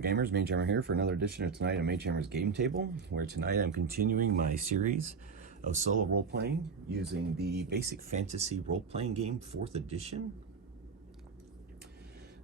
Hello gamers, Mage Hammer here for another edition of tonight on Mage Hammer's Game Table, where tonight I'm continuing my series of solo role-playing using the Basic Fantasy Role-Playing Game 4th edition.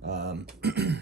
In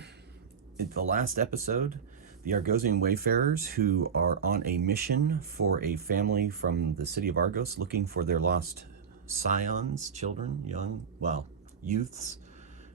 the last episode, the Argosian Wayfarers, who are on a mission for a family from the city of Argos looking for their lost Scions, children, youths.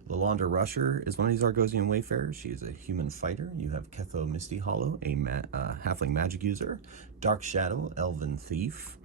Lalandra Rusher is one of these Argosian Wayfarers. She is a human fighter. You have Ketho Misty Hollow, a halfling magic user, Dark Shadow, elven thief,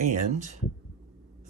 and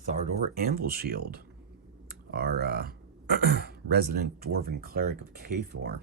Thardor Anvilshield, our resident dwarven cleric of Cathor.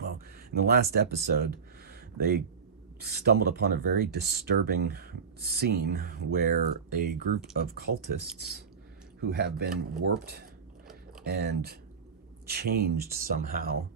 Well, in the last episode, they stumbled upon a very disturbing scene where a group of cultists who have been warped and changed somehow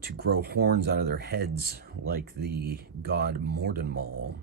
to grow horns out of their heads like the god Mordenmal,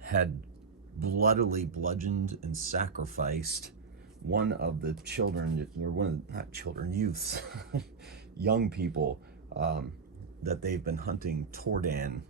had bloodily bludgeoned and sacrificed one of the children, or youths, young people that they've been hunting Tordan.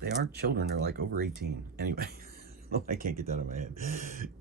They aren't children, they're like over 18. Anyway. I can't get that out of my head.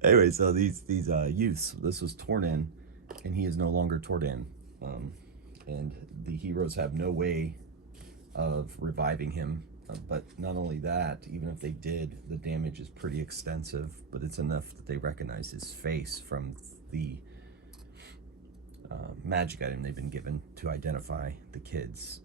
Anyway, so these youths, this was Tordan, and he is no longer Tordan. And the heroes have no way of reviving him. But not only that, even if they did, the damage is pretty extensive, but it's enough that they recognize his face from the magic item they've been given to identify the kids,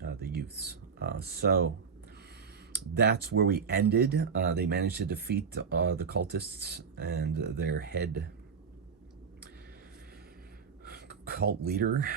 the youths. So that's where we ended. They managed to defeat the cultists and their head cult leader,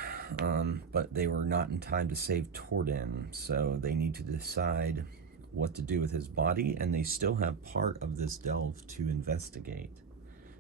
but they were not in time to save Tordan, so they need to decide what to do with his body, and they still have part of this delve to investigate.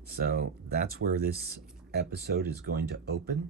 So that's where this episode is going to open.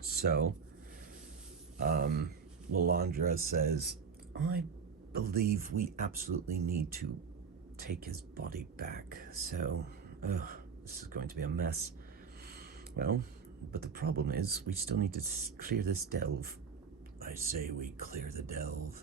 So Lalandra says, I believe we absolutely need to take his body back, so this is going to be a mess. Well, but the problem is we still need to clear this delve. I say we clear the delve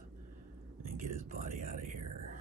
and get his body out of here,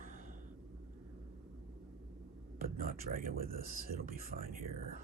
but not drag it with us. It'll be fine here.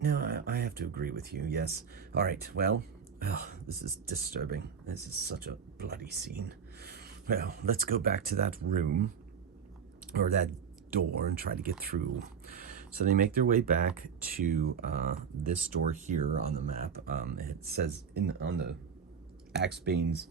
No, I have to agree with you, yes. All right, well, this is disturbing. This is such a bloody scene. Well, let's go back to that room, or that door, and try to get through. So they make their way back to this door here on the map. It says on the Axbane's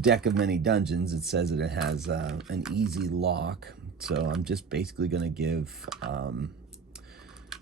deck of many dungeons, it says that it has an easy lock. So I'm just basically going to give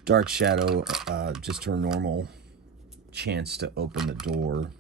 Dark Shadow just her normal chance to open the door.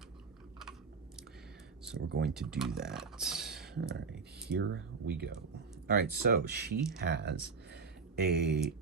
So we're going to do that. All right, here we go. All right, so she has a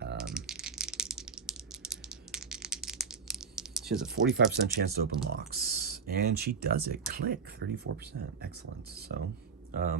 45% chance to open locks, and she does it. Click, 34%. Excellent. So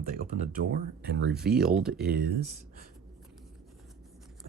they open the door, and revealed is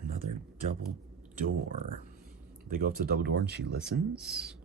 another double door. They go up to the double door, and she listens.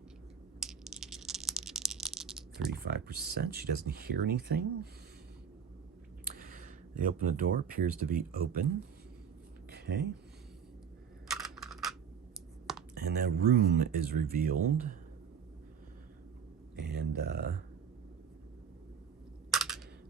35%. She doesn't hear anything. They open the door, appears to be open. Okay. And that room is revealed. And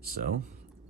so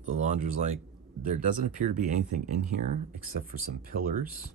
the Lalandra's like, there doesn't appear to be anything in here except for some pillars.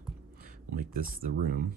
We'll make this the room.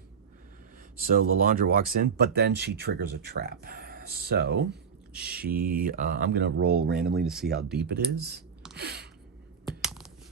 So Lalandra walks in, but then she triggers a trap. So she, I'm gonna roll randomly to see how deep it is.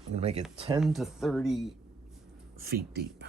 I'm gonna make it 10 to 30 feet deep.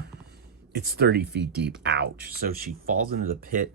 It's 30 feet deep. Ouch. So she falls into the pit.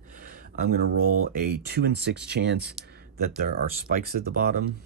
I'm gonna roll a 2 in 6 chance that there are spikes at the bottom.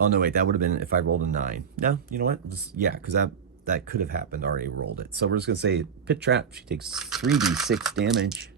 Oh no, wait, that would have been if I rolled a 9. No, you know what? Yeah, because that could have happened. I already rolled it. So we're just gonna say pit trap. She takes 3d6 damage.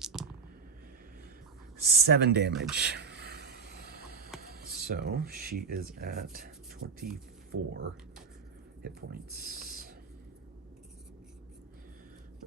7 damage. So she is at 24 hit points.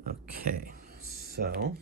Okay, so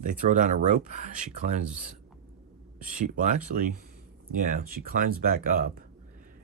They throw down a rope. She climbs. Well, actually, yeah, she climbs back up,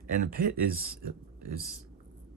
and the pit is.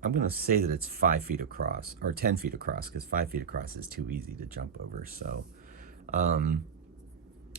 I'm gonna say that it's 5 feet across or 10 feet across, because 5 feet across is too easy to jump over. So,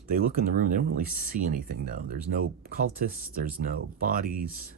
they look in the room. They don't really see anything though. There's no cultists. There's no bodies.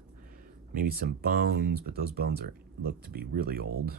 Maybe some bones, but those bones look to be really old.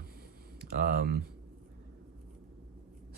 So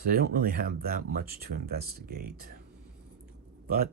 they don't really have that much to investigate. But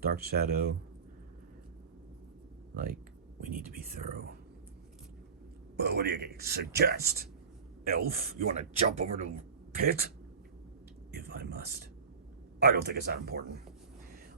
Dark Shadow, like, we need to be thorough. Well, what do you suggest? Elf, you want to jump over to the pit? If I must. I don't think it's that important.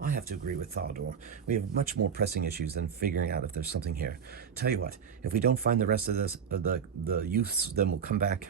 I have to agree with Thal'dor. We have much more pressing issues than figuring out if there's something here. Tell you what, if we don't find the rest of the youths, then we'll come back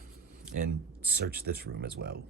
and search this room as well.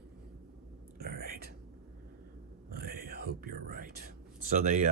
All right. I hope you're right. So they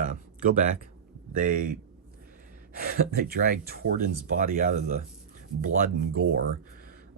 go back. They they drag Torden's body out of the blood and gore,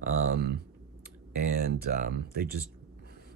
and they just,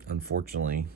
unfortunately,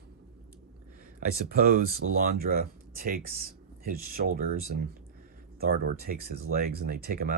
I suppose Lalandra takes his shoulders and Thal'dor takes his legs, and they take him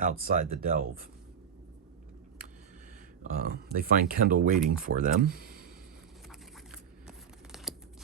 outside the delve. They find Kendall waiting for them,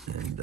and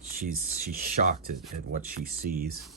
she's shocked at what she sees.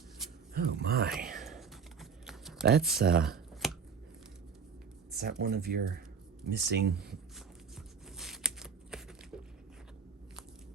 Oh my! Is that one of your missing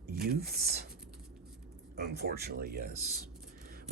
youths? Unfortunately, yes.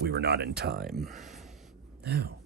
We were not in time. No.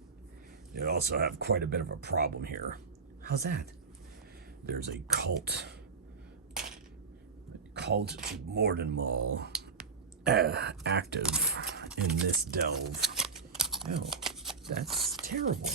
You also have quite a bit of a problem here. How's that? There's a cult. A cult to Mordenmall. Active in this delve. Oh, that's terrible.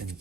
And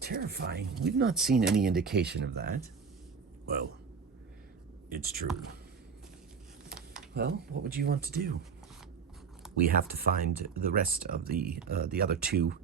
terrifying. We've not seen any indication of that. Well, it's true. Well, what would you want to do? We have to find the rest of the other two,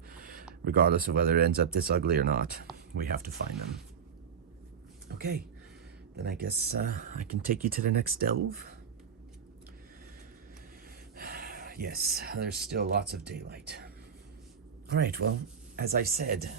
regardless of whether it ends up this ugly or not. We have to find them. Okay, then I guess I can take you to the next delve. Yes, there's still lots of daylight. All right, well, as I said,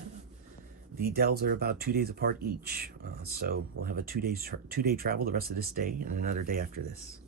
the delves are about 2 days apart each. So we'll have a 2-day travel the rest of this day and another day after this.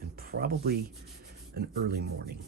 And probably an early morning.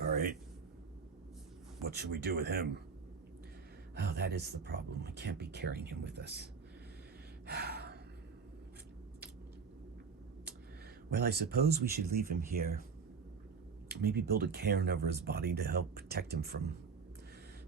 All right. What should we do with him? Oh, that is the problem. We can't be carrying him with us. Well, I suppose we should leave him here. Maybe build a cairn over his body to help protect him from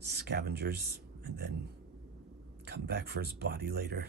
scavengers, and then come back for his body later.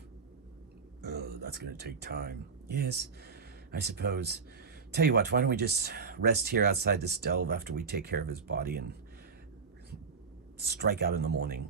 That's gonna take time. Yes, I suppose. Tell you what, why don't we just rest here outside this delve after we take care of his body and strike out in the morning.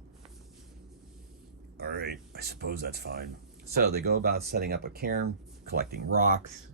All right, I suppose that's fine. So they go about setting up a cairn, collecting rocks,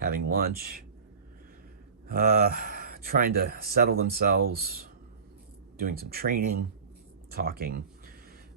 having lunch, trying to settle themselves, doing some training, talking,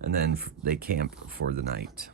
and then they camp for the night.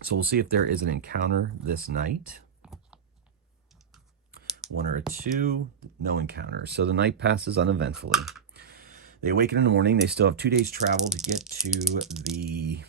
So we'll see if there is an encounter this night. 1 or a 2, no encounter. So the night passes uneventfully. They awaken in the morning. They still have 2 days travel to get to the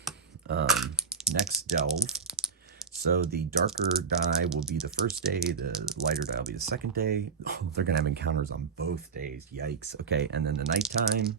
next delve. So the darker dye will be the first day. The lighter dye will be the second day. Oh, they're going to have encounters on both days. Yikes. Okay, and then the nighttime,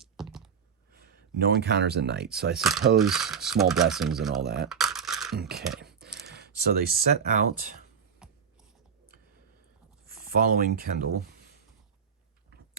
no encounters at night. So I suppose small blessings and all that. Okay. So they set out following Kendall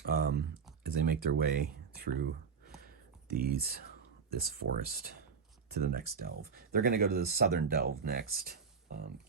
as they make their way through this forest to the next delve. They're going to go to the southern delve next.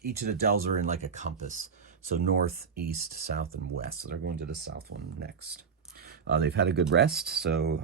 Each of the delves are in like a compass. So north, east, south, and west. So they're going to the south one next. They've had a good rest. So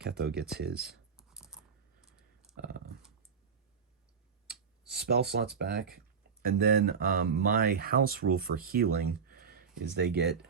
Ketho gets his spell slots back. And then my house rule for healing is they get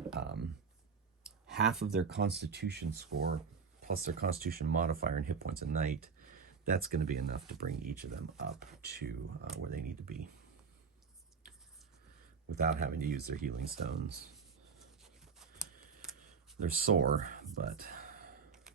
half of their constitution score plus their constitution modifier and hit points a night That's going to be enough to bring each of them up to where they need to be without having to use their healing stones. They're sore, but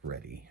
ready.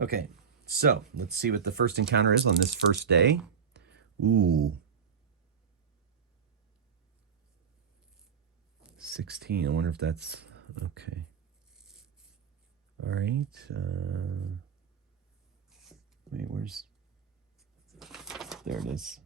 Okay, so let's see what the first encounter is on this first day. Ooh. 16. I wonder if that's okay. All right. Wait, where's... There it is.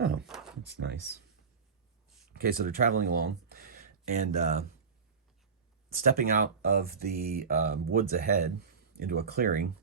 Oh, that's nice. Okay, so they're traveling along, and stepping out of the woods ahead into a clearing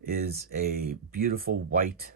is a beautiful white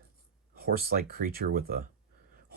horse-like creature with a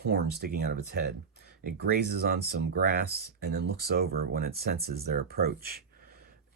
horn sticking out of its head. It grazes on some grass and then looks over when it senses their approach.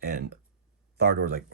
And Thardor's like,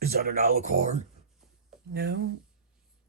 Is that an alicorn? no,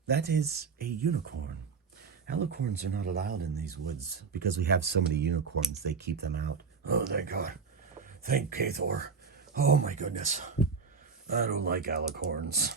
that is a unicorn. Alicorns are not allowed in these woods because we have so many unicorns. They keep them out. Oh, thank God. Thank Cathor. Oh, my goodness. I don't like alicorns.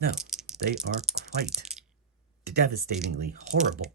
No, they are quite devastatingly horrible.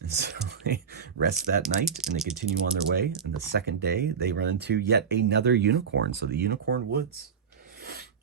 And so they rest that night and they continue on their way. And the second day, they run into yet another unicorn. So the unicorn woods.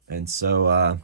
And so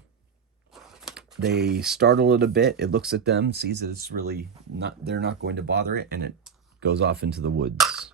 they startle it a bit. It looks at them, sees that it's really not, they're not going to bother it, and it goes off into the woods.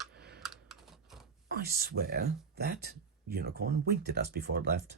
I swear that unicorn winked at us before it left.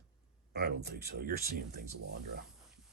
I don't think so. You're seeing things, Alondra.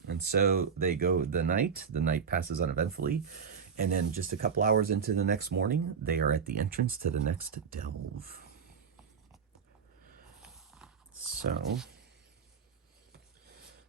And so they go the night passes uneventfully, and then just a couple hours into the next morning, they are at the entrance to the next delve. So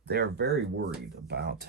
they are very worried about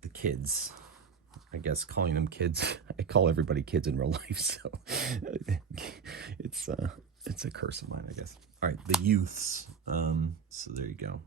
the kids. I guess calling them kids, I call everybody kids in real life, so it's a curse of mine, I guess. All right, the youths. So there you go.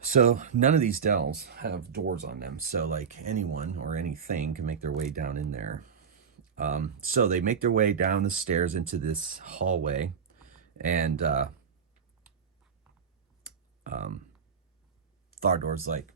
So none of these delves have doors on them, so like anyone or anything can make their way down in there. So they make their way down the stairs into this hallway, and Thardor's like,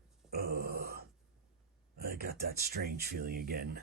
I got that strange feeling again.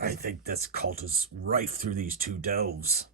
I think this cult is rife through these two delves.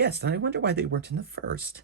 yes, and I wonder why they weren't in the first.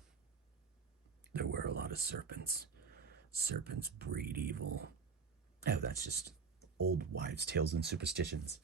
There were a lot of serpents. Serpents breed evil. Oh, that's just old wives' tales and superstitions.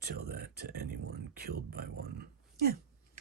Tell that to anyone killed by one. Yeah,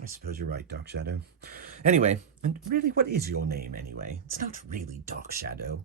I suppose you're right, Dark Shadow. Anyway, and really, what is your name anyway? It's not really Dark Shadow.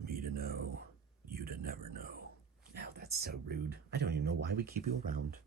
Me to know, you to never know. Now, that's so rude. I don't even know why we keep you around.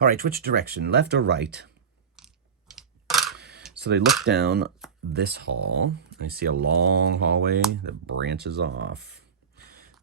All right, which direction, left or right? So they look down this hall, and they see a long hallway that branches off.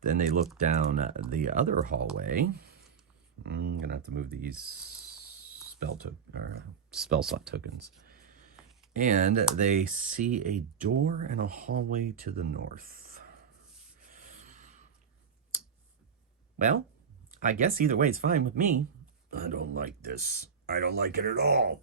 Then they look down the other hallway. I'm going to have to move these spell slot tokens. And they see a door and a hallway to the north. Well, I guess either way is fine with me. I don't like this. I don't like it at all.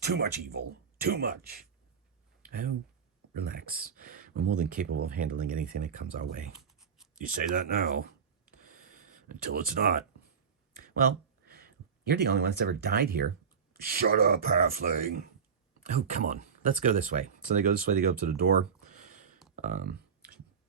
Too much evil. Too much. Oh, relax. We're more than capable of handling anything that comes our way. You say that now. Until it's not. Well, you're the only one that's ever died here. Shut up, halfling. Oh, come on. Let's go this way. So they go this way. They go up to the door.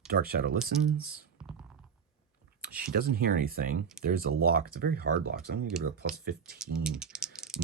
Dark Shadow listens. She doesn't hear anything. There's a lock. It's a very hard lock, so I'm going to give her a plus 15.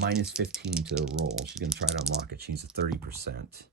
Minus 15 to the roll. She's going to try to unlock it. She needs a 30%.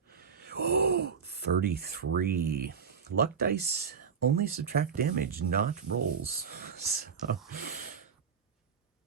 Oh, 33. Luck dice only subtract damage, not rolls. So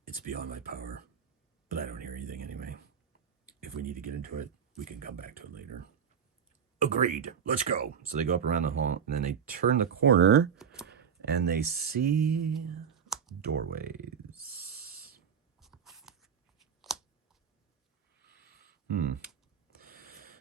it's beyond my power, but I don't hear anything anyway. If we need to get into it, we can come back to it later. Agreed. Let's go. So they go up around the hall, and then they turn the corner, and they see doorways.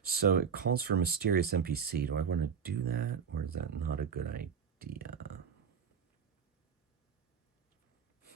So it calls for a mysterious NPC. Do I want to do that, or is that not a good idea?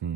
You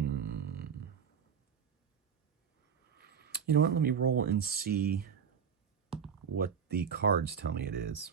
know what? Let me roll and see what the cards tell me it is.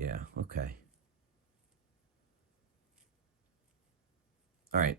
Yeah, okay. All right.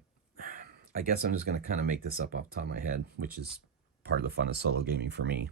I guess I'm just going to kind of make this up off the top of my head, which is part of the fun of solo gaming for me.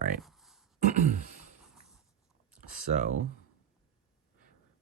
All right. So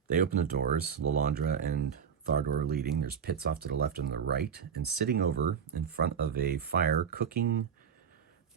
they open the doors. Lalandra and Thardor are leading. There's Pitts off to the left and the right, and sitting over in front of a fire, cooking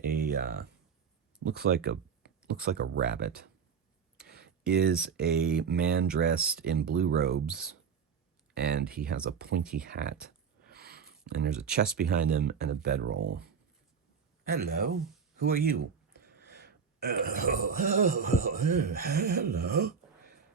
a looks like a rabbit, is a man dressed in blue robes, and he has a pointy hat. And there's a chest behind him and a bedroll. Hello, who are you? Hello.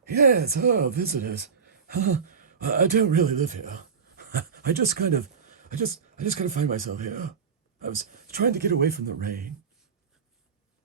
Yes, visitors. I don't really live here. I just kind of find myself here. I was trying to get away from the rain.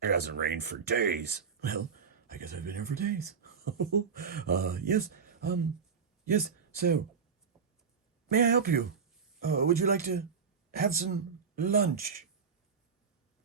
It hasn't rained for days. Well, I guess I've been here for days. Yes, so, may I help you? Would you like to have some lunch?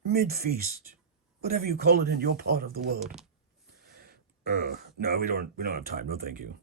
Mid-feast? Whatever you call it in your part of the world. No, we don't have time. No, thank you.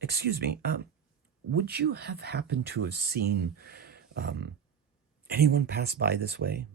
Excuse me, would you have happened to have seen anyone pass by this way?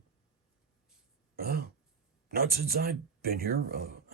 Oh, not since I've been here.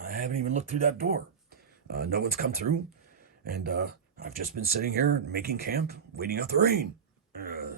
I haven't even looked through that door. No one's come through, and I've just been sitting here making camp, waiting out the rain.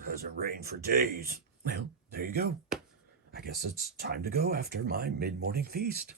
Hasn't rained for days. Well, there you go. I guess it's time to go after my mid-morning feast.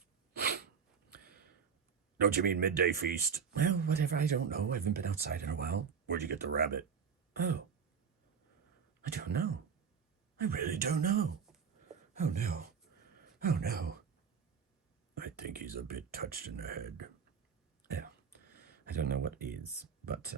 Don't you mean midday feast? Well, whatever, I don't know. I haven't been outside in a while. Where'd you get the rabbit? Oh, I don't know. I really don't know. Oh, no. Oh, no. I think he's a bit touched in the head. Yeah, I don't know what is, but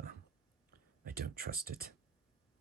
I don't trust it.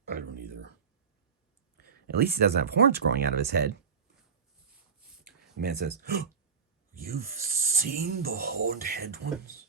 I don't either. At least he doesn't have horns growing out of his head. The man says, You've seen the horned head ones?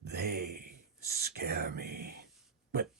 They scare me.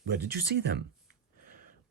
where did you see them?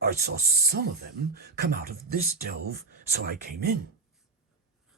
I saw some of them come out of this delve, so I came in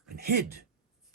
and hid.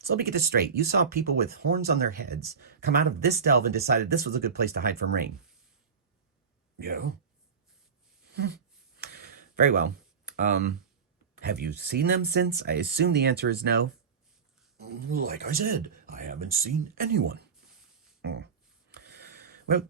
So let me get this straight. You saw people with horns on their heads come out of this delve and decided this was a good place to hide from rain. Yeah. Very well. Have you seen them since? I assume the answer is no. Like I said, I haven't seen anyone. Well,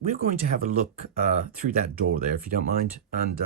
we're going to have a look through that door there, if you don't mind. And,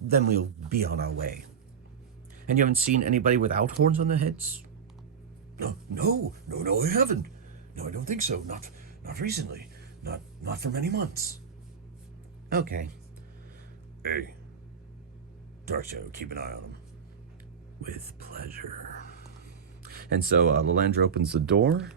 then we'll be on our way. And you haven't seen anybody without horns on their heads? No, I haven't. No, I don't think so. Not recently. Not for many months. Okay. Hey, Dark Shadow, keep an eye on him. With pleasure. And so Lalandra opens the door,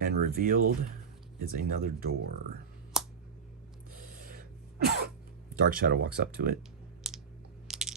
and revealed is another door. Dark Shadow walks up to it.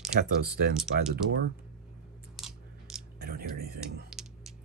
Kathos stands by the door. I don't hear anything.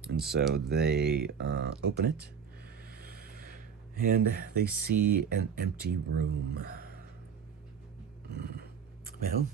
And so they open it, and they see an empty room. Well,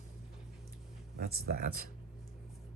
that's that.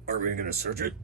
Are we going to search it?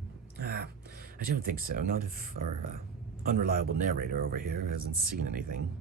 I don't think so. Not if our unreliable narrator over here hasn't seen anything.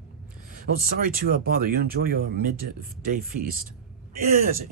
Well, sorry to bother you. Enjoy your midday feast. Yes.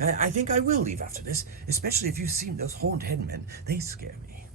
I think I will leave after this, especially if you've seen those horned head men. They scare me.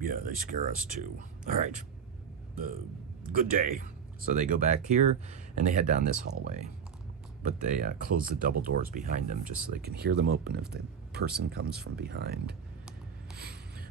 Yeah, they scare us too. All right. Good day. So they go back here, and they head down this hallway. But they close the double doors behind them just so they can hear them open if the person comes from behind.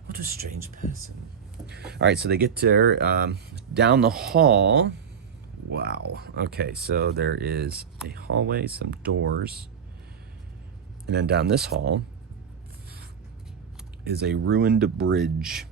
What a strange person. All right, so they get there down the hall. Wow. Okay, so there is a hallway, some doors. And then down this hall is a ruined bridge.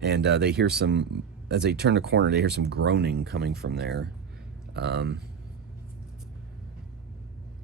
And they hear some, as they turn the corner, they hear some groaning coming from there.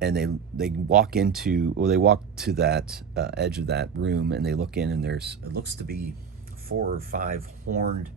And they walk to that edge of that room, and they look in, and it looks to be 4 or 5 horned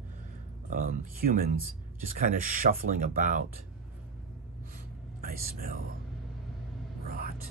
humans just kind of shuffling about. I smell rot.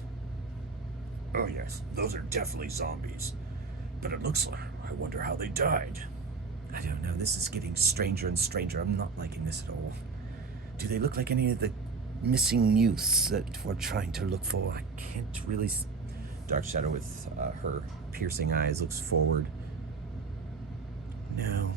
Oh yes, those are definitely zombies. But it looks like, I wonder how they died. I don't know. This is getting stranger and stranger. I'm not liking this at all. Do they look like any of the missing youths that we're trying to look for? I can't really... Dark Shadow, with her piercing eyes, looks forward. No,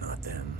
not them.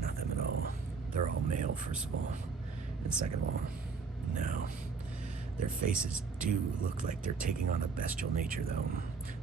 Not them at all. They're all male, first of all. And second of all, no. Their faces do look like they're taking on a bestial nature, though.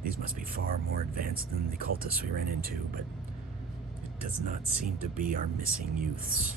These must be far more advanced than the cultists we ran into, but it does not seem to be our missing youths.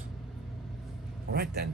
All right, then.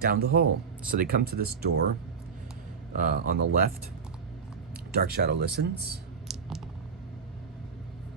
Down the hole. So they come to this door on the left. Dark Shadow listens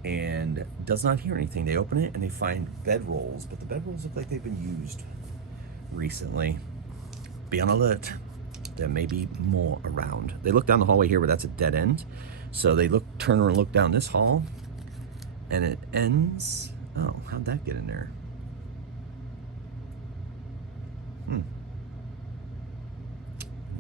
and does not hear anything. They open it and they find bedrolls, but the bedrolls look like they've been used recently. Be on alert. There may be more around. They look down the hallway here, but that's a dead end. So they turn and look down this hall, and it ends. Oh, how'd that get in there?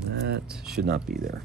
That should not be there.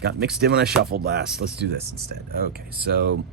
Got mixed in when I shuffled last. Let's do this instead. Okay, so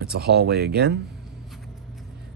it's a hallway again.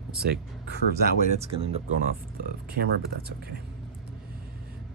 We'll say it curves that way. That's going to end up going off the camera, but that's okay.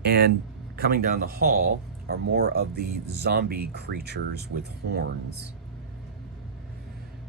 And coming down the hall are more of the zombie creatures with horns.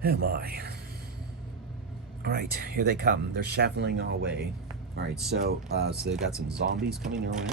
Oh my. All right, here they come. They're shuffling our way. All right, so they've got some zombies coming their way.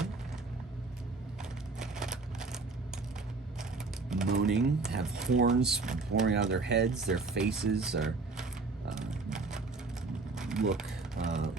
Moaning, have horns pouring out of their heads. Their faces are look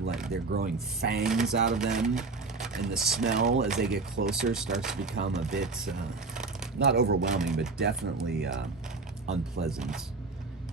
like they're growing fangs out of them. And the smell, as they get closer, starts to become a bit, not overwhelming, but definitely unpleasant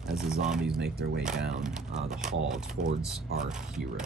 as the zombies make their way down the hall towards our heroes.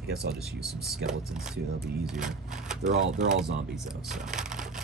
I guess I'll just use some skeletons too. That'll be easier. They're all zombies though, so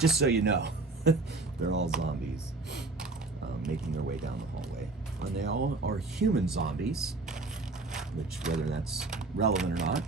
just so you know, they're all zombies making their way down the hallway, and they all are human zombies. Which, whether that's relevant or not,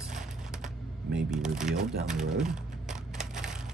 may be revealed down the road.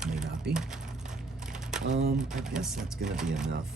May not be. I guess that's gonna be enough.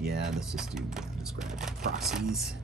Yeah, let's just just grab proxies.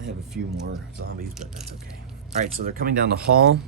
I have a few more zombies, but that's okay. All right, so they're coming down the hall.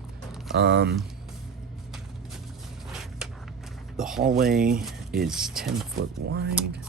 The hallway is 10 foot wide.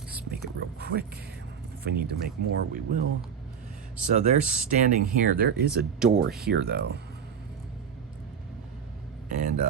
Let's make it real quick. If we need to make more, we will. So they're standing here. There is a door here, though. And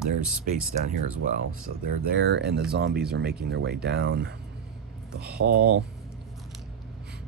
there's space down here as well. So they're there, and the zombies are making their way down the hall.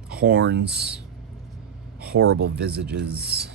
Horns, horrible visages,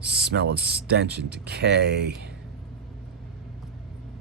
smell of stench and decay,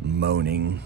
moaning.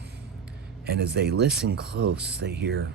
And as they listen close, they hear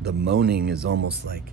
the moaning is almost like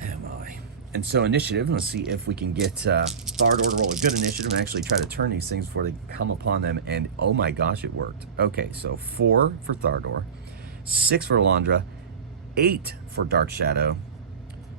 am I? And so initiative, let's see if we can get Thardor to roll a good initiative and actually try to turn these things before they come upon them. And oh my gosh, it worked. Okay, so 4 for Thardor, 6 for Alondra, 8 for Dark Shadow,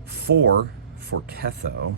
4 for Ketho,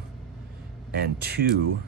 and 2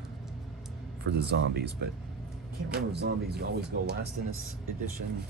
for the zombies. But I can't remember if zombies always go last in this edition.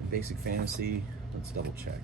In Basic Fantasy, let's double check.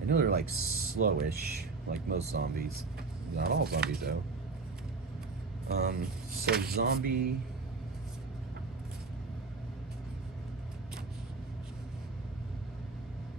I know they're like slowish, like most zombies. Not all zombies though. So zombie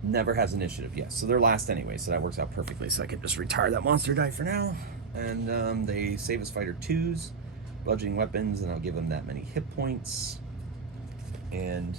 never has initiative. Yes, so they're last anyway, so that works out perfectly. So I can just retire that monster die for now. And they save as fighter 2s, bludgeoning weapons, and I'll give them that many hit points. And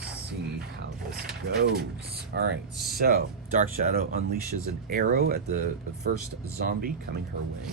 see how this goes. All right, so Dark Shadow unleashes an arrow at the first zombie coming her way.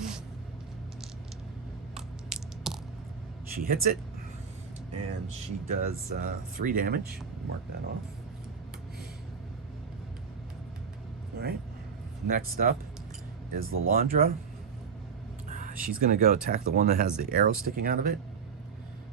She hits it, and she does 3 damage. Mark that off. All right, next up is Lalandra. She's gonna go attack the one that has the arrow sticking out of it,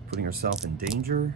putting herself in danger.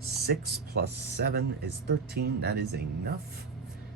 6 plus 7 is 13. That is enough.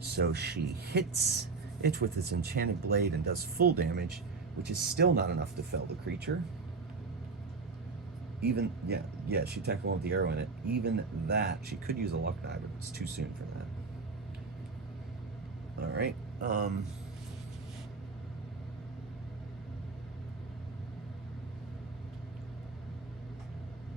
So she hits it with this enchanted blade and does full damage, which is still not enough to fell the creature. Even, yeah, she attacked one with the arrow in it. Even that, she could use a luck die, but it's too soon for that. All right.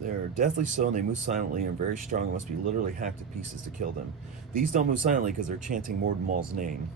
They're deathly so, and they move silently and very strong and must be literally hacked to pieces to kill them. These don't move silently because they're chanting Morden Maul's name.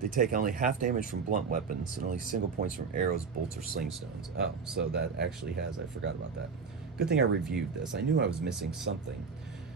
They take only half damage from blunt weapons and only single points from arrows, bolts, or sling stones. Oh, so that actually has, I forgot about that. Good thing I reviewed this. I knew I was missing something.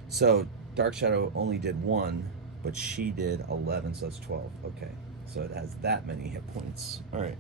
So Dark Shadow only did 1, but she did 11, so that's 12. Okay, so it has that many hit points. All right.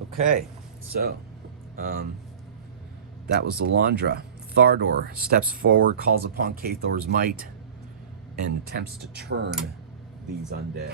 Okay, so that was Lalandra. Thardor steps forward, calls upon Kathor's might, and attempts to turn these undead.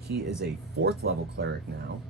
He is a 4th level cleric now,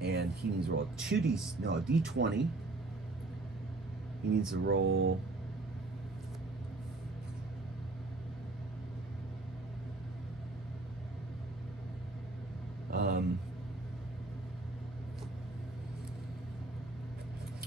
and he needs to roll a d20. He needs to roll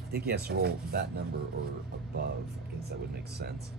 I think he has to roll that number or above. I guess that would make sense.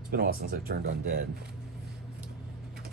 It's been a while since I've turned undead,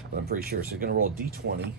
but I'm pretty sure. So he's going to roll a d20.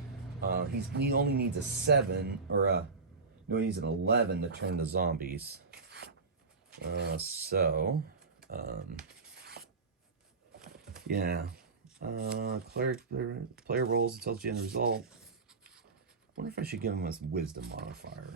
He only needs a 7, or no, he needs an 11 to turn to zombies. Yeah. Cleric player rolls and tells you the result. I wonder if I should give him a wisdom modifier.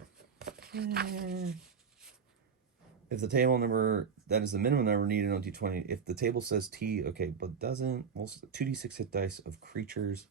If the table number, that is the minimum number needed on d20. If the table says T, okay, but doesn't, 2d6 hit dice of creatures.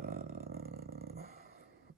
All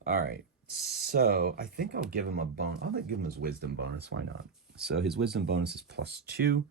right, so I think I'll give him a bonus. I'll give him his wisdom bonus. Why not? So his wisdom bonus is +2.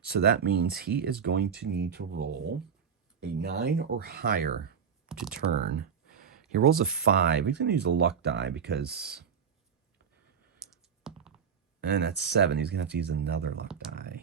So that means he is going to need to roll a 9 or higher to turn. He rolls a 5. He's going to use a luck die because... And that's 7. He's going to have to use another luck die.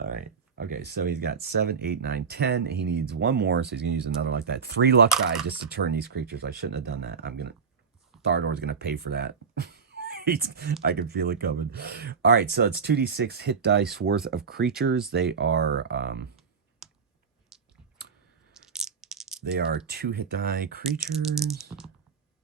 All right. Okay, so he's got 7, 8, 9, 10. He needs 1 more, so he's going to use another luck die. 3 luck die just to turn these creatures. I shouldn't have done that. Thardor's going to pay for that. I can feel it coming. All right, so it's 2d6 hit dice worth of creatures. They are 2 hit die creatures.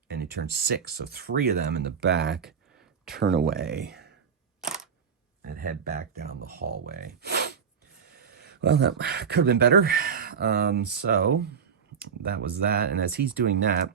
And he turns 6, so 3 of them in the back turn away and head back down the hallway. Well, that could have been better. So that was that. And as he's doing that,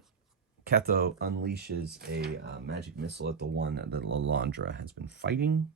Ketho unleashes a magic missile at the one that Lalandra has been fighting.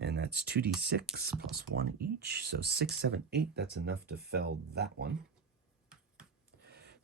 And that's 2d6 plus 1 each. So 6, 7, 8. That's enough to fell that one.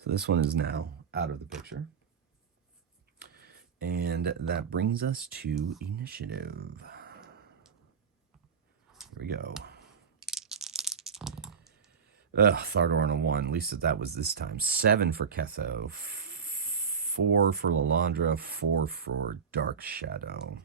So this one is now out of the picture. And that brings us to initiative. Here we go. Thardor on a 1. At least that was this time. 7 for Ketho. 4 for Lalandra. 4 for Dark Shadow.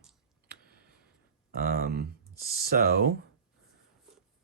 So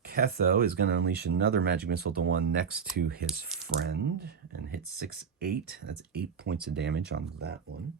Ketho is going to unleash another magic missile, the one next to his friend, and hit 6, 8. That's 8 points of damage on that one.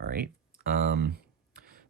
All right.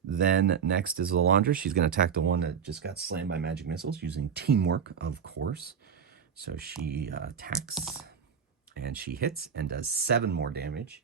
Then next is Lalandra. She's going to attack the one that just got slammed by magic missiles using teamwork, of course. So she attacks, and she hits and does 7 more damage,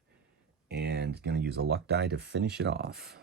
and going to use a luck die to finish it off.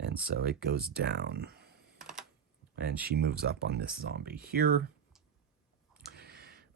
And so it goes down. And she moves up on this zombie here.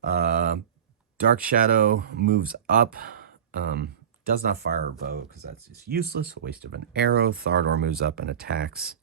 Dark Shadow moves up. Does not fire a bow because that's just useless. A waste of an arrow. Thardor moves up and attacks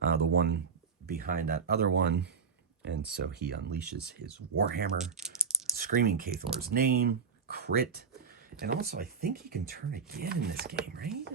the one behind that other one. And so he unleashes his Warhammer, screaming Kathor's name, crit. And also, I think he can turn again in this game, right?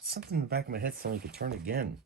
Something in the back of my head telling me he could turn again.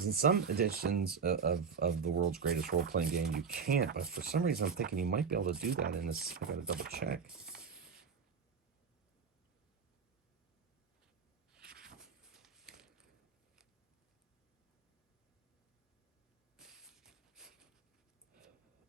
Because in some editions of the world's greatest role-playing game, you can't. But for some reason, I'm thinking you might be able to do that in this. I gotta double check.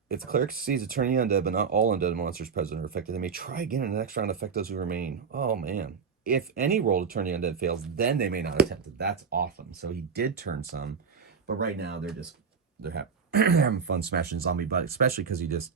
If the cleric succeeds, turning undead, but not all undead monsters present are affected, they may try again in the next round to affect those who remain. Oh, man. If any roll to turn the undead fails, then they may not attempt it. That's awesome. So he did turn some, but right now they're having fun smashing zombie butt, especially because he just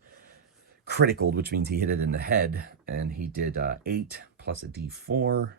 criticaled, which means he hit it in the head, and he did 8 plus a d4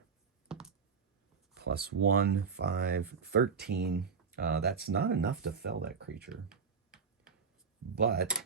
plus 1, 5, 13. That's not enough to fell that creature, but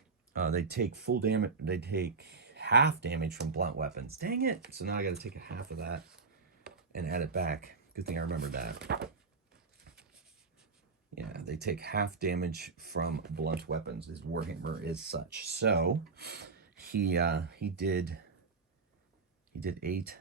they take full damage. They take half damage from blunt weapons. Dang it! So now I got to take a half of that and add it back. Good thing I remembered that. Yeah, they take half damage from blunt weapons. His warhammer is such. So he did 8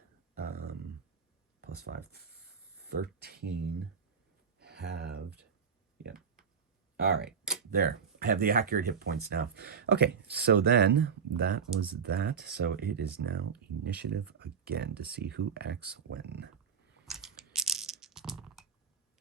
plus 5, 13 halved. Yep. All right, there. I have the accurate hit points now. Okay, so then that was that. So it is now initiative again to see who acts when.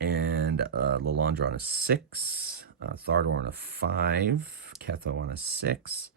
And Lalandra on a 6, Thardor on a 5, Ketho on a 6,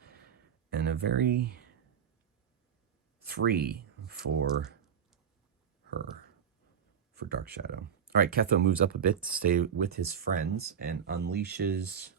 and a very 3 for her, for Dark Shadow. All right, Ketho moves up a bit to stay with his friends and unleashes...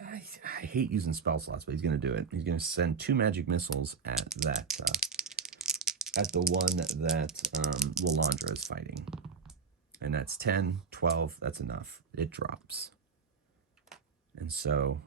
I hate using spell slots, but he's going to do it. He's going to send 2 magic missiles at that, at the one that Lalandra is fighting. And that's 10, 12, that's enough. It drops. And so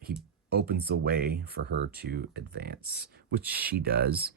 he opens the way for her to advance, which she does.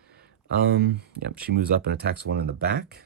Yep, she moves up and attacks one in the back.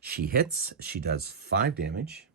She hits. She does 5 damage.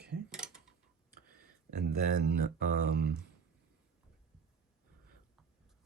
Okay. And then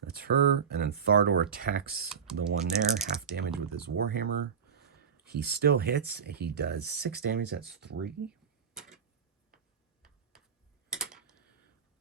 that's her. And then Thardor attacks the one there, half damage with his warhammer. He still hits. He does 6 damage. That's 3.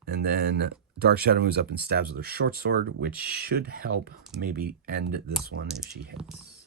And then Dark Shadow moves up and stabs with her short sword, which should help maybe end this one if she hits.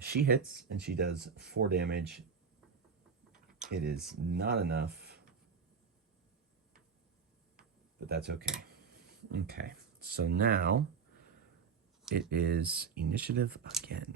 She hits, and she does 4 damage. It is not enough, but that's okay. Okay, so now it is initiative again.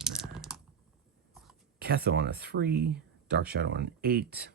Ketho on a 3, Dark Shadow on an 8,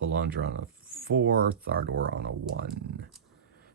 Lalandra on a 4, Thardor on a 1.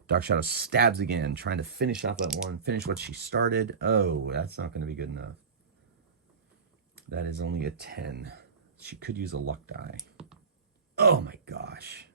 Dark Shadow stabs again, trying to finish off that one, finish what she started. Oh, that's not going to be good enough. That is only a 10. She could use a luck die. Oh my gosh.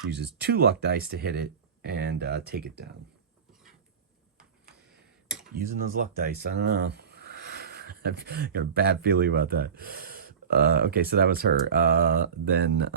She uses 2 luck dice to hit it and take it down. Using those luck dice, I don't know. I've got a bad feeling about that. Okay, so that was her. Then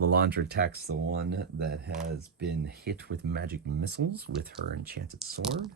Lalandra attacks the one that has been hit with magic missiles with her enchanted sword.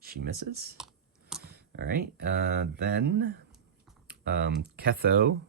She misses. All right. Then Ketho,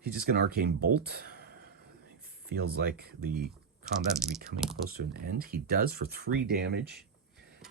he's just going to arcane bolt. Feels like the combat may be coming close to an end. He does for 3 damage.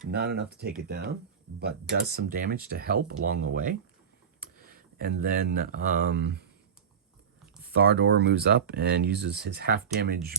Not enough to take it down, but does some damage to help along the way. And then Thardor moves up and uses his half damage,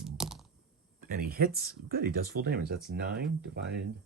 and he hits. Good, he does full damage. That's 9 divided.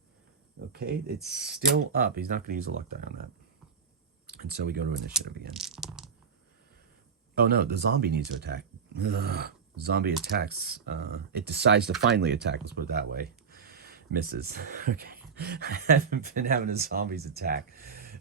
Okay, it's still up. He's not going to use a luck die on that. And so we go to initiative again. Oh no, the zombie needs to attack. Ugh. Zombie attacks. It decides to finally attack. Let's put it that way. Misses. Okay. I haven't been having the zombies attack.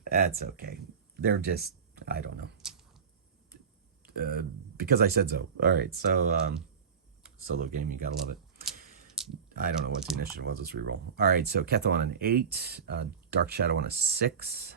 That's okay. They're just, I don't know. Because I said so. All right. So, solo game, you gotta love it. I don't know what the initiative was. Let's reroll. All right. So Ketho on an 8, Dark Shadow on a 6,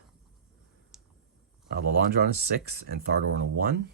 Lalandra on a 6, and Thardor on a 1.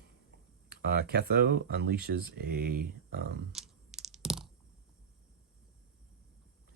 Ketho unleashes a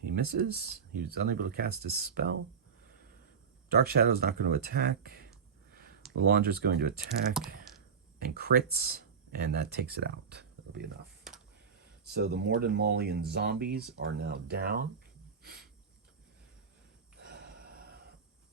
He misses. He's unable to cast his spell. Dark Shadow is not going to attack. Lalandra is going to attack and crits, and that takes it out. That'll be enough. So the Morden Maulian zombies are now down.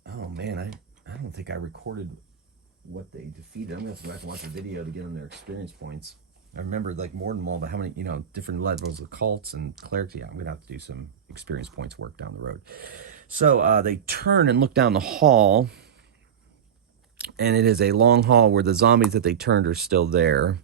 Oh man, I don't think I recorded what they defeated. I'm gonna have to go back and watch the video to get them their experience points. I remember like Morden Maul, but how many, different levels of cults and clerics. Yeah, I'm gonna have to do some experience points work down the road. So they turn and look down the hall, and it is a long hall where the zombies that they turned are still there.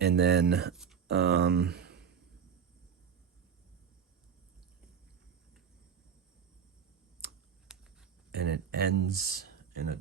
And then and it ends in a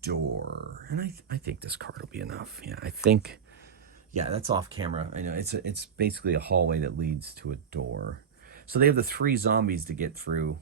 door. And I think this card will be enough. Yeah, that's off camera. I know it's basically a hallway that leads to a door. So they have the 3 zombies to get through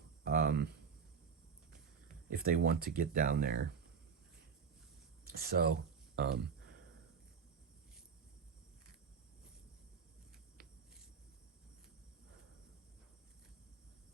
if they want to get down there. So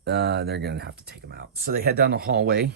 they're gonna have to take them out. So they head down the hallway,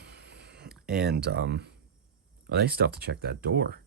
and they still have to check that door.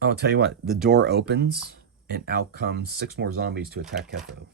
Oh, I'll tell you what, the door opens, and out comes 6 more zombies to attack Ketho.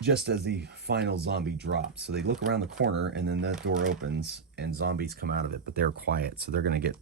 Just as the final zombie drops. So they look around the corner, and then that door opens, and zombies come out of it, but they're quiet, so they're gonna get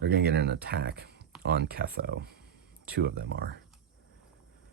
an attack on Ketho. 2 of them are.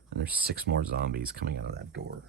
And there's 6 more zombies coming out of that door.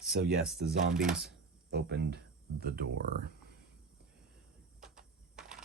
So yes, the zombies opened the door.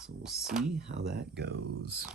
So we'll see how that goes.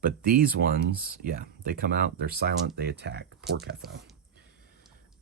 But these ones, yeah, they come out, they're silent, they attack. Poor Ketho.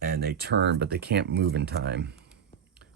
And they turn, but they can't move in time.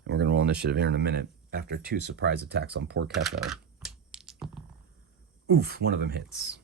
And we're going to roll initiative here in a minute after 2 surprise attacks on poor Ketho. Oof, one of them hits.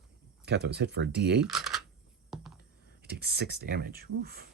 Ketho is hit for a D8. He takes 6 damage. Oof.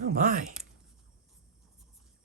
Oh my.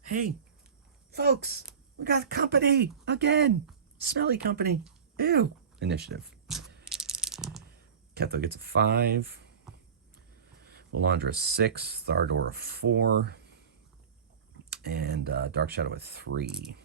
Hey, folks, we got company again. Smelly company. Ew. Initiative. Ketho gets a 5. Lalandra a 6. Thardor a 4. And Dark Shadow a 3.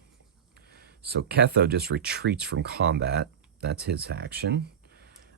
So Ketho just retreats from combat. That's his action.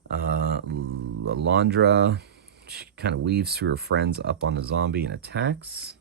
Lalandra, she kind of weaves through her friends up on the zombie and attacks.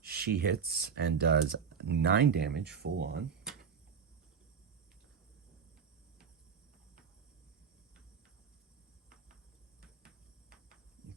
She hits and does 9 damage full on.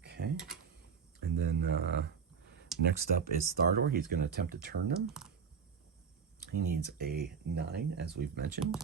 Okay. And then next up is Thardor. He's going to attempt to turn them. He needs a 9, as we've mentioned.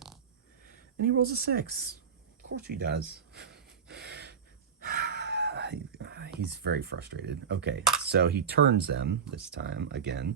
And he rolls a 6. Of course he does. He's very frustrated. Okay, so he turns them this time again.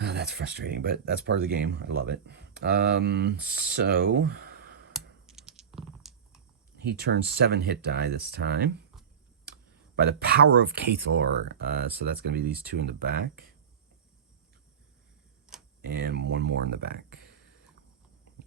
That's frustrating, but that's part of the game. I love it. So he turns 7 hit die this time by the power of Kathor. So that's going to be these 2 in the back. And 1 more in the back.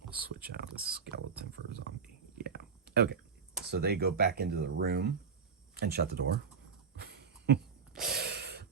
We'll switch out a skeleton for a zombie. Yeah. Okay. So they go back into the room and shut the door.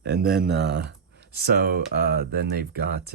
And then, then they've got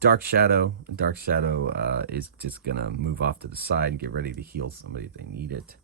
Dark Shadow. Dark Shadow is just going to move off to the side and get ready to heal somebody if they need it.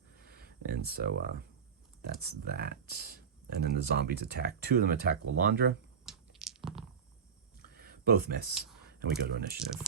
And so that's that. And then the zombies attack. 2 of them attack Lalandra. Both miss. And we go to initiative.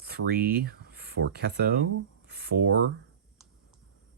3 for Ketho, 4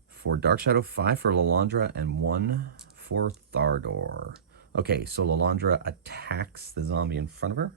for Dark Shadow, 5 for Lalandra, and 1 for Thardor. Okay, so Lalandra attacks the zombie in front of her,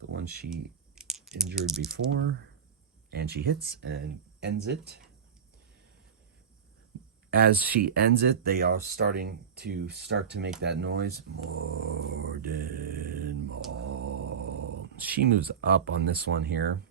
the one she injured before, and she hits and ends it. As she ends it, they are starting to make that noise. Morden Maul. She moves up on this one here.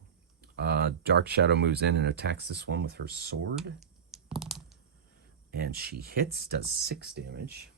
Dark Shadow moves in and attacks this one with her sword. And she hits, does 6 damage.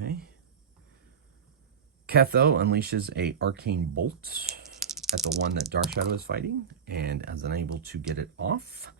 Okay. Ketho unleashes a arcane bolt at the one that Dark Shadow is fighting and is unable to get it off.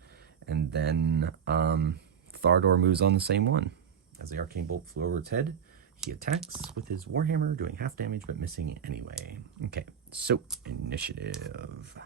And then Thardor moves on the same one. As the arcane bolt flew over its head, he attacks with his warhammer, doing half damage but missing it anyway. Okay, so initiative.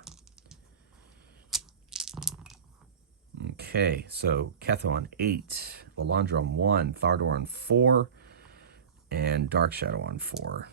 Okay, so Ketho on 8, Lalandra on 1, Thardor on 4, and Dark Shadow on 4.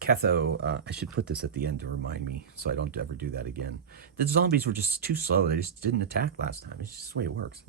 Ketho, I should put this at the end to remind me so I don't ever do that again. The zombies were just too slow. They just didn't attack last time. It's just the way it works.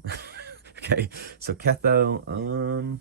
Okay, so Ketho,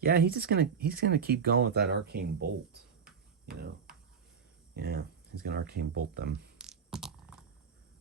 yeah, he's gonna keep going with that arcane bolt, you know. Yeah, he's gonna arcane bolt them.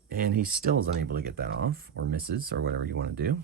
And he still is unable to get that off, or misses, or whatever you want to do.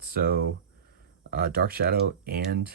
So Dark Shadow and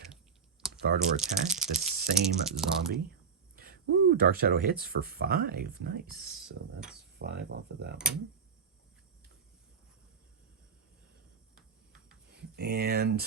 Thardor attack the same zombie. Ooh, Dark Shadow hits for 5. Nice. So that's 5 off of that one. And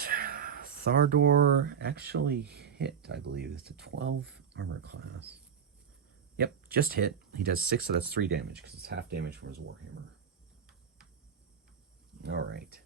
Thardor actually hit, I believe. It's a 12 armor class. Yep, just hit. He does 6, so that's 3 damage, because it's half damage from his warhammer. All right.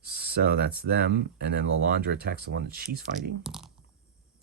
So that's them. And then Lalandra attacks the one that she's fighting.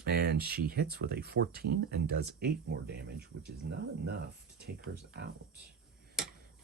And she hits with a 14 and does 8 more damage, which is not enough to take hers out.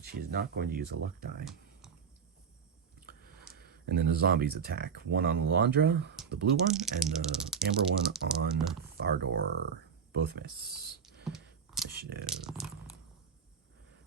She is not going to use a luck die. And then the zombies attack. One on Lalandra, the blue one, and the amber one on Thardor. Both miss. Initiative.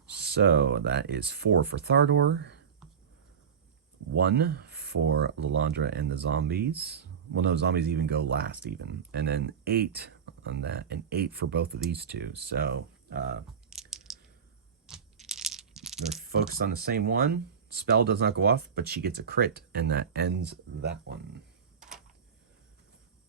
So that is 4 for Thardor, 1 for Lalandra and the zombies. Well, no, zombies even go last even. And then 8 on that, and 8 for both of these two. So they're focused on the same one. Spell does not go off, but she gets a crit, and that ends that one.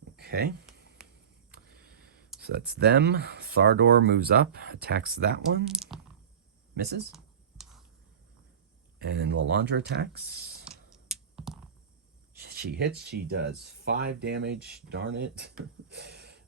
Okay. So that's them. Thardor moves up, attacks that one. Misses. And Lalandra attacks. She hits, she does 5 damage. Darn it.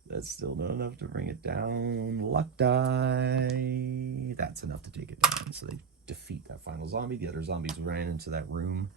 That's still not enough to bring it down. Luck die. That's enough to take it down. So they defeat that final zombie. The other zombies ran into that room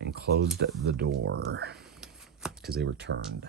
and closed the door because they were turned.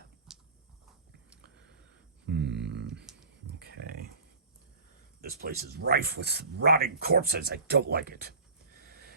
Okay. This place is rife with rotting corpses. I don't like it.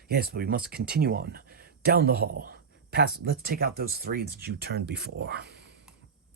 Yes, but we must continue on. Down the hall. Let's take out those 3 that you turned before.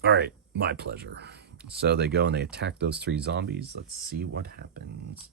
All right, my pleasure. So they go and they attack those 3 zombies. Let's see what happens.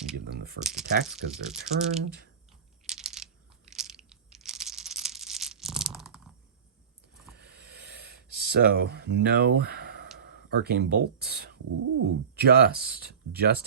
And give them the first attacks because they're turned. So no arcane bolt. Ooh, just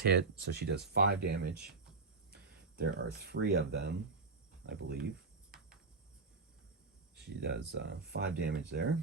hit. So she does 5 damage. There are 3 of them, I believe. She does 5 damage there.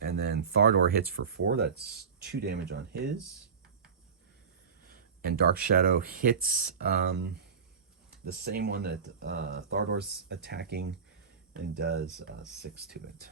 And then Thardor hits for 4. That's 2 damage on his. And Dark Shadow hits the same one that Thardor's attacking and does 6 to it.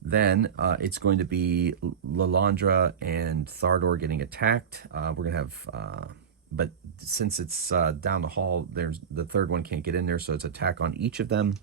Then it's going to be Lalandra and Thardor getting attacked. We're going to have... but since it's down the hall, there's the third one can't get in there, so it's attack on each of them.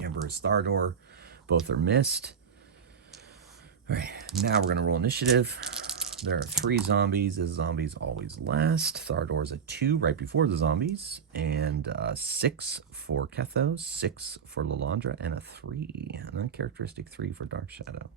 Amber is Thardor. Both are missed. All right, now we're going to roll initiative. There are 3 zombies. The zombies always last. Thardor's a 2 right before the zombies. And 6 for Ketho, 6 for Lalandra, and a 3. An uncharacteristic 3 for Dark Shadow.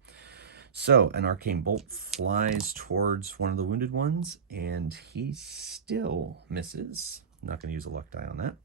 So an arcane bolt flies towards one of the wounded ones, and he still misses. I'm not going to use a luck die on that.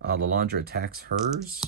Lalandra attacks hers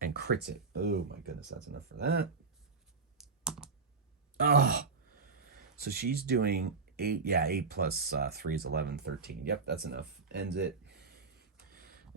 and crits it. Oh my goodness, that's enough for that. Oh, so she's doing 8. Yeah, 8 plus 3 is 11, 13. Yep, that's enough. Ends it.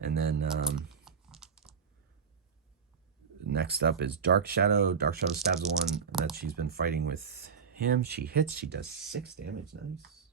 And then next up is Dark Shadow. Dark Shadow stabs the one that she's been fighting with him. She hits. She does 6 damage. Nice.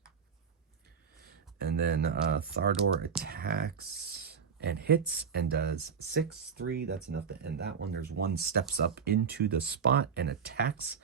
And then Thardor attacks and hits and does 6, 3. That's enough to end that one. There's one steps up into the spot and attacks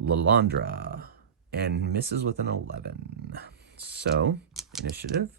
Lalandra and misses with an 11. So, initiative.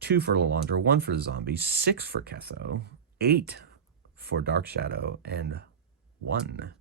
2 for Lalandra, 1 for the zombies, 6 for Ketho, 8 for Dark Shadow, and 1.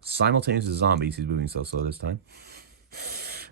Simultaneous with zombies. He's moving so slow this time.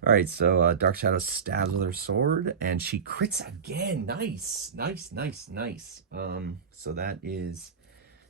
All right, so Dark Shadow stabs with her sword, and she crits again. Nice. So that is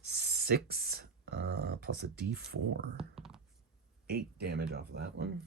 6 plus a d4. 8 damage off of that one.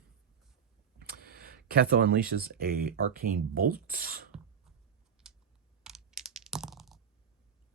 Ketho unleashes a arcane bolt.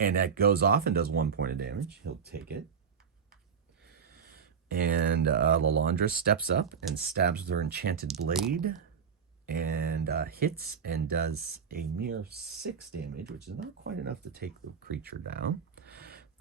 And that goes off and does 1 point of damage. He'll take it. And Lalandra steps up and stabs with her enchanted blade. And hits and does a mere 6 damage, which is not quite enough to take the creature down.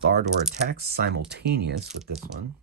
Thardor attacks simultaneous with this one.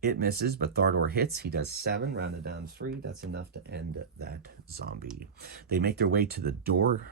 It misses, but Thardor hits. He does 7, rounded down 3. That's enough to end that zombie. They make their way to the door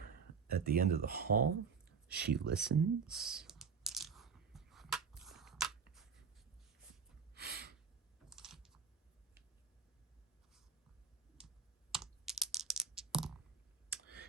at the end of the hall. She listens.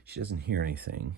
She doesn't hear anything.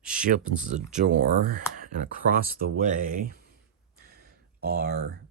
She opens the door, and across the way are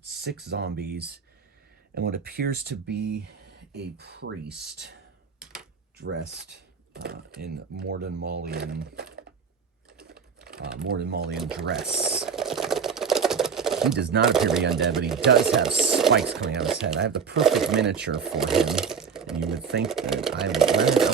6 zombies and what appears to be a priest dressed in Morden Maulian dress. He does not appear to be undead, but he does have spikes coming out of his head. I have the perfect miniature for him, and you would think that I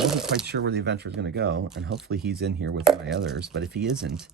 wasn't quite sure where the adventure is going to go, and hopefully he's in here with my others, but if he isn't,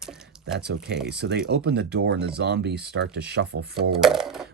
that's okay. So they open the door, and the zombies start to shuffle forward,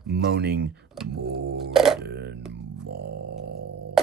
moaning, Morden Maul.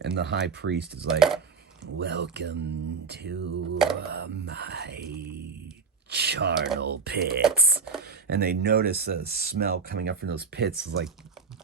And the high priest is like, welcome to my charnel pits. And they notice a smell coming up from those pits. It's like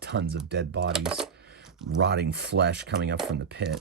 tons of dead bodies, rotting flesh coming up from the pit.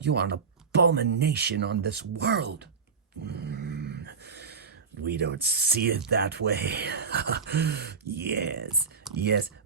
You are an abomination on this world. We don't see it that way. Yes,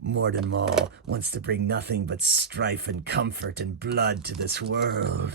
Morden Maul wants to bring nothing but strife and comfort and blood to this world.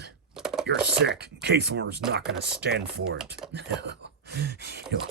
You're sick. Cathor's not going to stand for it. Your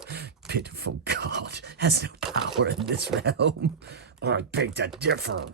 pitiful god has no power in this realm. I beg to differ.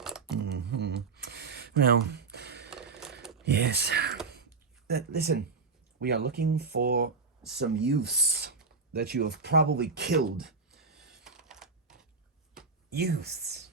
Well, yes. Listen, we are looking for some youths that you have probably killed. Youths?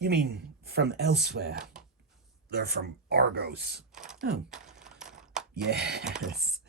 You mean from elsewhere? They're from Argos. Oh. Yes.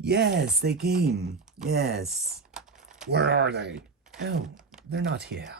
Yes, they came. Yes. Where are they? Oh, they're not here.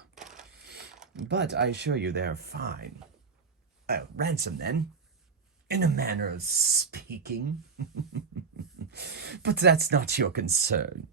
But I assure you they're fine. Oh, ransom then. In a manner of speaking. But that's not your concern.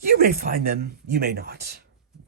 You may find them, you may not.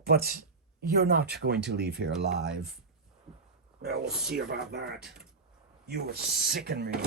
But you're not going to leave here alive. Well, we'll see about that. You sicken me.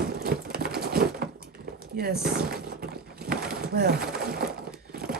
Yes. Well,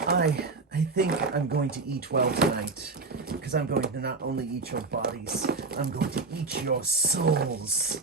I think I'm going to eat well tonight. Because I'm going to not only eat your bodies, I'm going to eat your souls.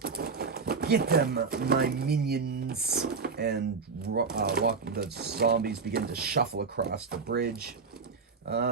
Get them, my minions. And the zombies begin to shuffle across the bridge.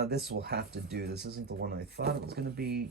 This will have to do. This isn't the one I thought it was going to be.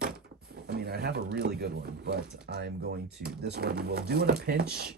I mean, I have a really good one, but I'm going to... This one will do in a pinch.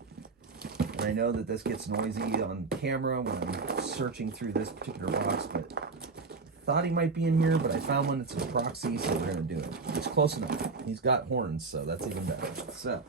And I know that this gets noisy on camera when I'm searching through this particular box, but I thought he might be in here, but I found one that's a proxy, so we're going to do it. It's close enough. He's got horns, so that's even better. So,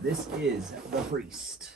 this is the priest.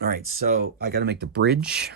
All right, so I got to make the bridge.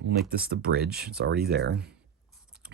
We'll make this the bridge. It's already there.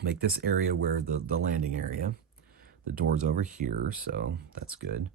Make this area where the landing area. The door's over here, so that's good.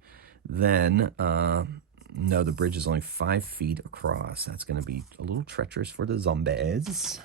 Then, no, the bridge is only 5 feet across. That's going to be a little treacherous for the zombies.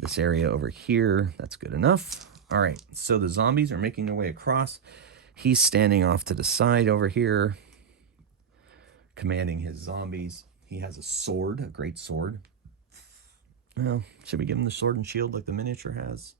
This area over here, that's good enough. All right, so the zombies are making their way across. He's standing off to the side over here, commanding his zombies. He has a sword, a great sword. Well, should we give him the sword and shield like the miniature has?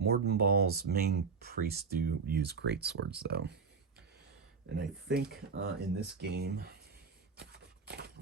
Mordenball's main priests do use great swords, though. And I think in this game,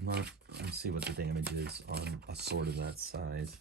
let's see what the damage is on a sword of that size.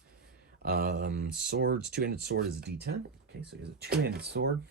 Swords, two-handed sword is a D10. Okay, so he has a two-handed sword.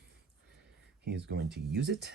He is going to use it.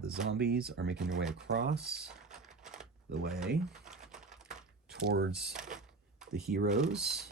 The zombies are making their way across the way towards the heroes.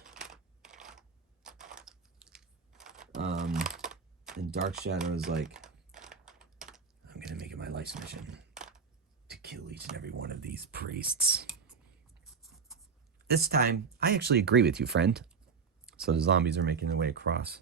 And Dark Shadow is like, I'm going to make it my life's mission to kill each and every one of these priests. This time, I actually agree with you, friend. So the zombies are making their way across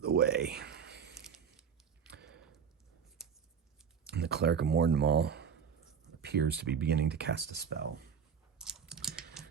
the way. And the Cleric of Mordenmall appears to be beginning to cast a spell.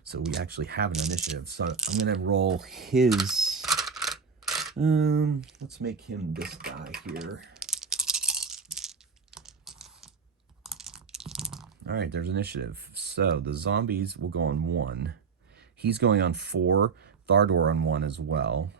So we actually have an initiative. So I'm going to roll his... let's make him this guy here. All right, there's initiative. So the zombies will go on 1. He's going on 4. Thardor on 1 as well.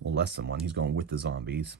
Well, less than 1. He's going with the zombies.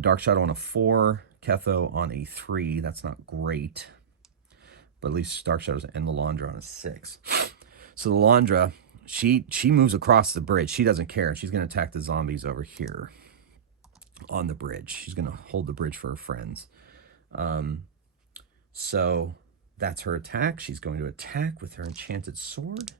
Dark Shadow on a 4. Ketho on a 3. That's not great. But at least Dark Shadows and Lalandra on a 6. So Lalandra, she moves across the bridge. She doesn't care. She's going to attack the zombies over here on the bridge. She's going to hold the bridge for her friends. So that's her attack. She's going to attack with her enchanted sword.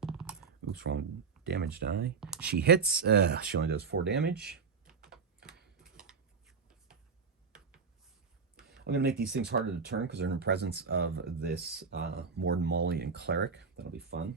Oops, wrong damage die. She hits. She only does 4 damage. I'm going to make these things harder to turn because they're in the presence of this Mordenmallian cleric. That'll be fun.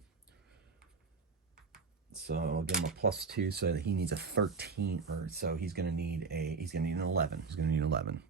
So I'll give him a +2, so that he needs a 13, or so he's going to need an 11. He's going to need 11.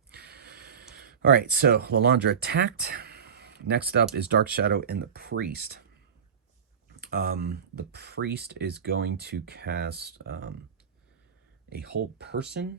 All right, so Lalandra attacked. Next up is Dark Shadow and the priest. The priest is going to cast a hold person.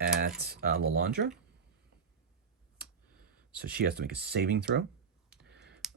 At Lalandra. So she has to make a saving throw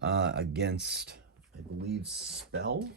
against, I believe, spell.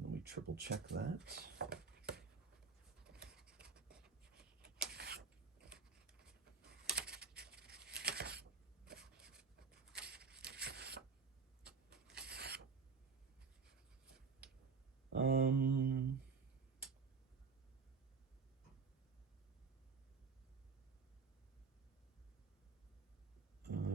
Let me triple check that.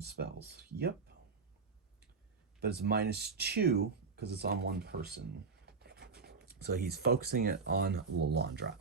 Spells. Yep. But it's -2 because it's on one person. So he's focusing it on Lalandra.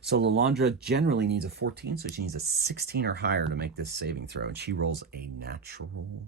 So Lalandra generally needs a 14, so she needs a 16 or higher to make this saving throw, and she rolls a natural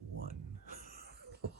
1.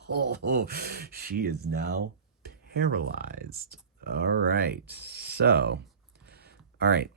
Oh, she is now paralyzed. All right. So, all right.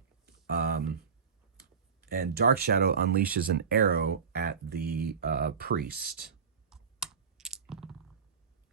And Dark Shadow unleashes an arrow at the priest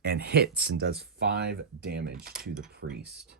and hits and does 5 damage to the priest.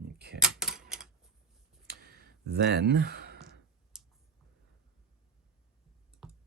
Okay. Then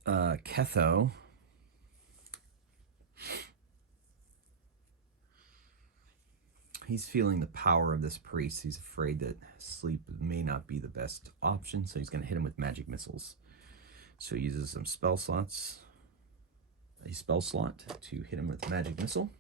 Ketho he's feeling the power of this priest. He's afraid that sleep may not be the best option, so he's going to hit him with magic missiles. So he uses some spell slots, a spell slot to hit him with magic missile.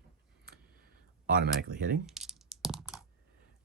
Automatically hitting.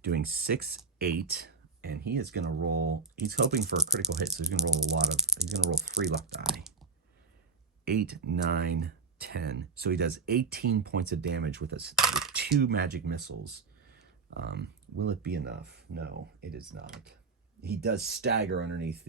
Doing 6, 8, and he is going to roll. He's hoping for a critical hit, so he's going to roll he's going to roll 3 luck die. 8, 9, 10. So he does 18 points of damage with 2 magic missiles. Will it be enough? No, it is not. He does stagger underneath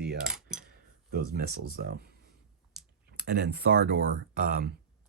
those missiles, though. And then Thardor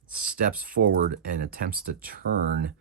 steps forward and attempts to turn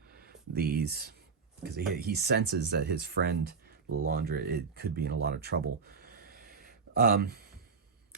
these, because he senses that his friend Lalandra, it could be in a lot of trouble.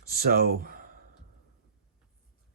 So,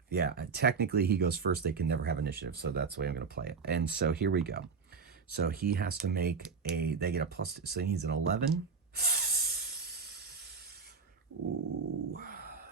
yeah, technically he goes first. They can never have initiative, so that's the way I'm going to play it. And so here we go. So he has to make they get a +2, so he's an 11. Ooh,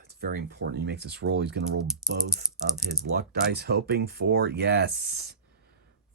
it's very important. He makes this roll. He's going to roll both of his luck dice, hoping for, yes,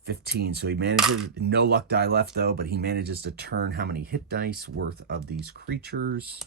15. So he manages, no luck die left though, but he manages to turn how many hit dice worth of these creatures?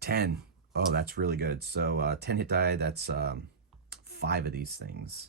10. Oh, that's really good. So 10 hit die, that's 5 of these things.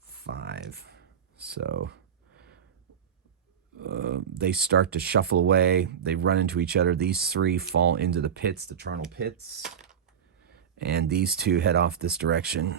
5. So they start to shuffle away. They run into each other. These 3 fall into the pits, the charnel pits. And these 2 head off this direction.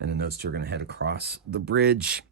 And then those 2 are going to head across the bridge.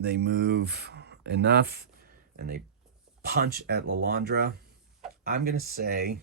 They move enough, and they punch at Lalandra. I'm going to say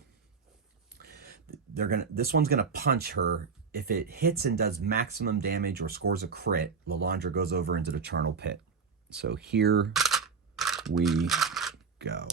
this one's going to punch her. If it hits and does maximum damage or scores a crit, Lalandra goes over into the charnel pit. So here we go.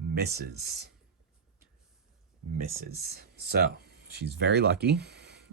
Misses. So she's very lucky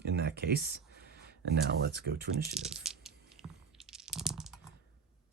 in that case. And now let's go to initiative.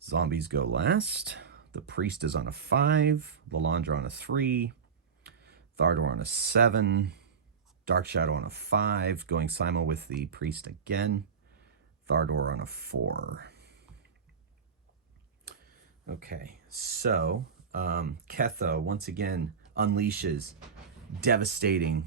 Zombies go last. The priest is on a 5. Lalandra on a 3. Thardor on a 7. Dark Shadow on a 5. Going Simo with the priest again. Thardor on a 4. Okay, so Ketho once again unleashes devastating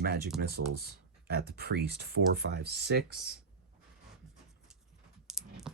magic missiles at the priest. 4, 5, 6.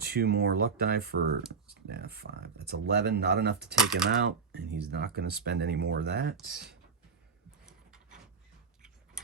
2 more luck die for 5. That's 11. Not enough to take him out, and he's not going to spend any more of that.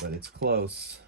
But it's close.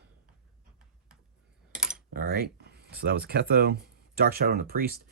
All right. So that was Ketho. Dark Shadow and the priest.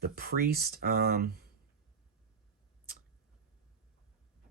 The priest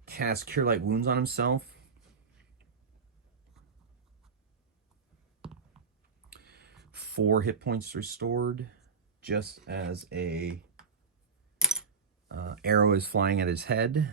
casts Cure Light Wounds on himself. Four hit points restored, just as a arrow is flying at his head.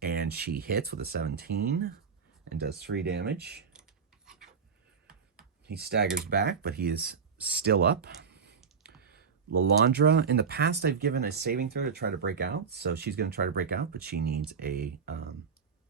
And she hits with a 17 and does 3 damage. He staggers back, but he is still up. Lalandra, in the past I've given a saving throw to try to break out, so she's going to try to break out, but she needs a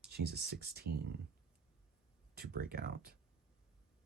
16 to break out.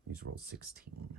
These roll 16.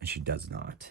And she does not.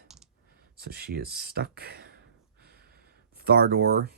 So she is stuck. Thardor,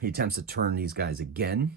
he attempts to turn these guys again,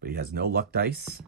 but he has no luck dice.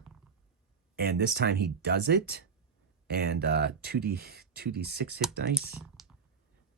And this time he does it. And 2d6 hit dice.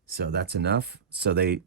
So that's enough. So they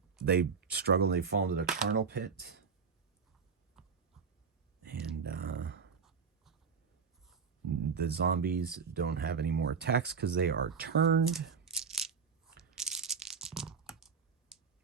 struggle, they fall into the charnel pit. And the zombies don't have any more attacks because they are turned.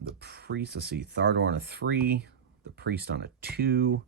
The priest, let's see, Thardor on a 3, the priest on a 2,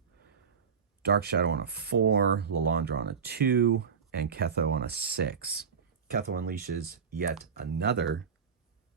Dark Shadow on a 4, Lalandra on a 2, and Ketho on a 6. Ketho unleashes yet another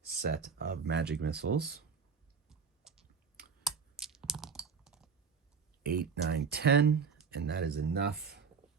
set of magic missiles. 8, 9, 10, and that is enough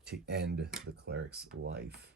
to end the cleric's life.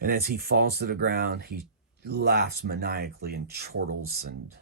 And as he falls to the ground, he laughs maniacally and chortles and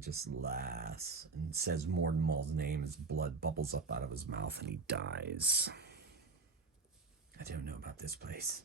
just laughs and says Mordenmall's name as blood bubbles up out of his mouth and he dies. I don't know about this place.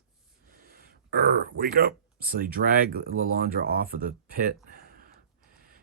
Wake up. So they drag Lalandra off of the pit.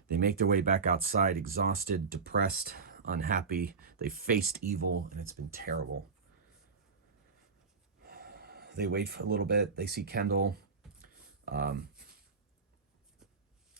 They make their way back outside, exhausted, depressed, unhappy. They faced evil, and it's been terrible. They wait for a little bit. They see Kendall.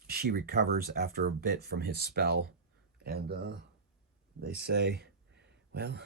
She recovers after a bit from his spell, and they say, well,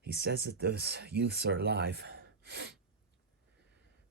he says that those youths are alive.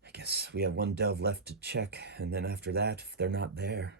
I guess we have one delve left to check, and then after that, if they're not there,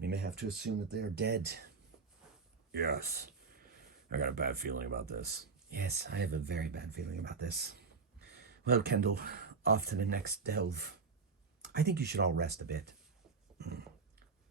we may have to assume that they're dead. Yes. I got a bad feeling about this. Yes, I have a very bad feeling about this. Well, Kendall, off to the next delve. I think you should all rest a bit.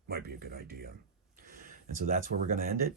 Might be a good idea. And so that's where we're going to end it.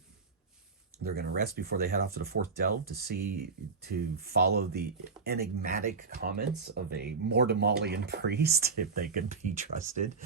They're going to rest before they head off to the fourth delve to follow the enigmatic comments of a Mortemalian priest, if they could be trusted.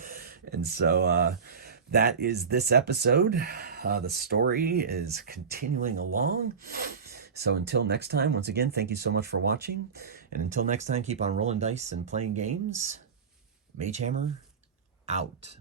And so that is this episode. The story is continuing along. So until next time, once again, thank you so much for watching. And until next time, keep on rolling dice and playing games. Mage Hammer, out.